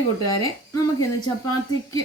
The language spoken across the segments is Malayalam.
ഹായ് കൂട്ടുകാരെ, നമുക്കിന്ന് ചപ്പാത്തിക്ക്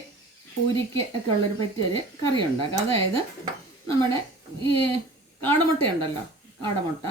പൂരിക്ക് ഒക്കെ ഉള്ളൊരു പറ്റിയൊരു കറി ഉണ്ടാക്കാം. അതായത് നമ്മുടെ ഈ കാടമുട്ട ഉണ്ടല്ലോ, കാടമുട്ട,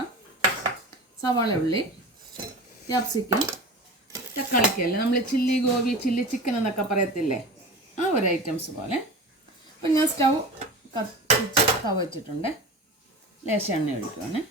സവാള ഉള്ളി, ക്യാപ്സിക്കം, തക്കാളിക്കല്ല, നമ്മൾ ചില്ലി ഗോബി, ചില്ലി ചിക്കൻ എന്നൊക്കെ പറയത്തില്ലേ, ആ ഒരു ഐറ്റംസ് പോലെ. അപ്പം ഞാൻ സ്റ്റൗ വെച്ചിട്ടുണ്ട്. ലേശം എണ്ണ ഒഴിക്കുവാണ്.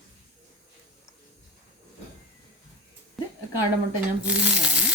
കാടമുട്ട ഞാൻ പുഴുങ്ങിയതാണ്.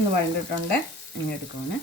ഒന്ന് വഴണ്ടിട്ടുണ്ട്, ഇങ്ങനെ എടുക്കുവാണ്.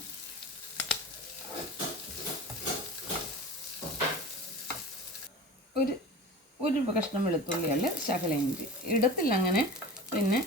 ഒരു കഷ്ണം വെളുത്തുള്ളിയല്ല, ശകല ഇഞ്ചി ഇടത്തില്ല അങ്ങനെ, പിന്നെ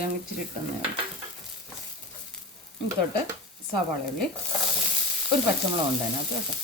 ഞാൻ ഇച്ചിരി ഇട്ടെന്നേ ഉള്ളൂ. തൊട്ട് സവാള ഉള്ളി, ഒരു പച്ചമുളക് ഉണ്ട് അതിനകത്ത് കേട്ടോ.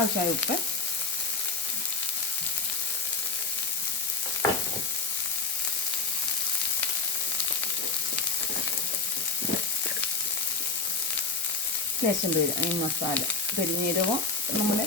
ആവശ്യമായ ഉപ്പ്, ലേശം ഈ മസാല, പെരുംജീരകവും നമ്മുടെ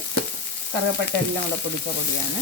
കറുകപ്പട്ട എല്ലാം കൂടെ പൊടിച്ച പൊടിയാണ്.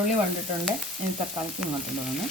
ഉള്ളി വന്നിട്ടുണ്ട്. ഇനി തക്കാളിക്ക് ഇങ്ങോട്ട് പോകുന്നു.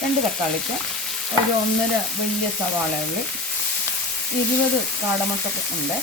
2 തക്കാളിക്ക്, ഒരു 1.5 വലിയ സവാള ഉള്ളി, 20 കാടമുട്ട ഉണ്ട്.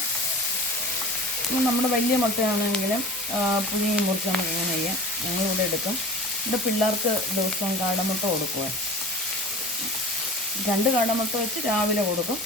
നമ്മുടെ വലിയ മുട്ടയാണെങ്കിലും പുഴുങ്ങി മുറിച്ച് നമുക്ക് ഇങ്ങനെ ചെയ്യാം. ഞങ്ങളിവിടെ എടുക്കും. ഇവിടെ പിള്ളേർക്ക് ദിവസവും കാടമുട്ട കൊടുക്കുവാൻ 2 കാടമുട്ട വെച്ച് രാവിലെ കൊടുക്കും.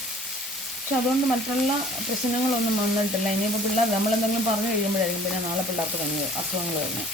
പക്ഷെ അതുകൊണ്ട് മറ്റുള്ള പ്രശ്നങ്ങളൊന്നും വന്നിട്ടില്ല. ഇനിയിപ്പോൾ പിള്ളേർ നമ്മളെന്തെങ്കിലും പറഞ്ഞു കഴിയുമ്പോഴായിരിക്കും പിന്നെ നാളെ പിള്ളേർക്ക് തന്നെ അസുഖങ്ങൾ വരുന്നത്.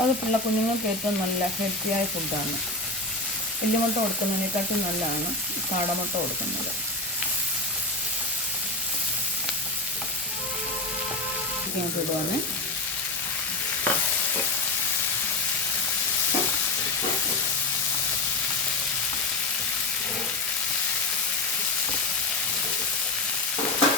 അത് കുഞ്ഞുങ്ങൾക്ക് ഏറ്റവും നല്ല ഹെൽത്തിയായ ഫുഡാണ്. വലിയ മുട്ട കൊടുക്കുന്നതിനെക്കാട്ടും നല്ലതാണ് കാടമുട്ട കൊടുക്കുന്നത്. ഇടുവാണ്.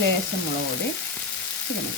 ലേശം മുളക് പൊടി ഇടണം.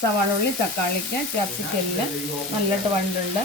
സവാള ഉള്ളി, തക്കാളിക്ക്, ക്യാപ്സിക്കെല്ലാം നല്ലിട്ട് വണ്ടിട്ടുണ്ട്.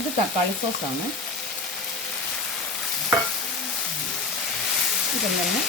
ഇത് തക്കാളി സോസാണ്. ഇപ്പം തന്നെ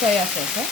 സോയാ സോസ്,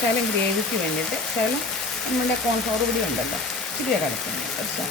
ശകലം ഗ്രേവിക്ക് വേണ്ടിയിട്ട് ശകലം നമ്മുടെ കോൺഫ്ലവർ പൊടി ഉണ്ടല്ലോ, ഇച്ചിരി കിടക്കുന്നുണ്ട്.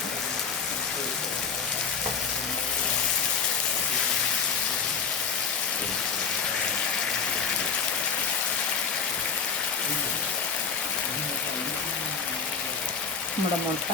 നമ്മുടെ മുട്ട,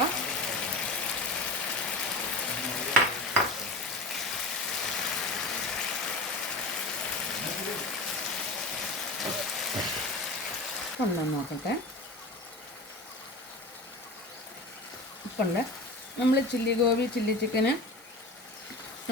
ഒന്ന് നോക്കട്ടെ. ഇപ്പുണ്ട്. നമ്മൾ ചില്ലി ഗോബി, ചില്ലി ചിക്കന്,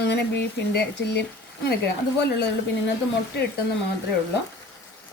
അങ്ങനെ ബീഫിൻ്റെ ചില്ലി അങ്ങനെയൊക്കെ അതുപോലുള്ളതുള്ളൂ. പിന്നെ ഇന്നത്തെ മുട്ട ഇട്ടെന്ന് മാത്രമേ ഉള്ളൂ.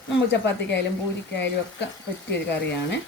നമുക്ക് ചപ്പാത്തിക്കായാലും പൂരിക്കായാലും ഒക്കെ പറ്റിയൊരു കറിയാണ്.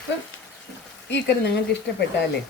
അപ്പം ഈ കറി നിങ്ങൾക്ക് ഇഷ്ടപ്പെട്ടാലേ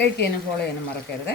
ലൈക്ക് ചെയ്യാനും ഫോളോ ചെയ്യാനും മറക്കരുത്.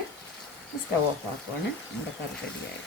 സ്റ്റവ് ഓഫ് ആക്കുവാണ്. നമ്മുടെ കറി റെഡിയായി.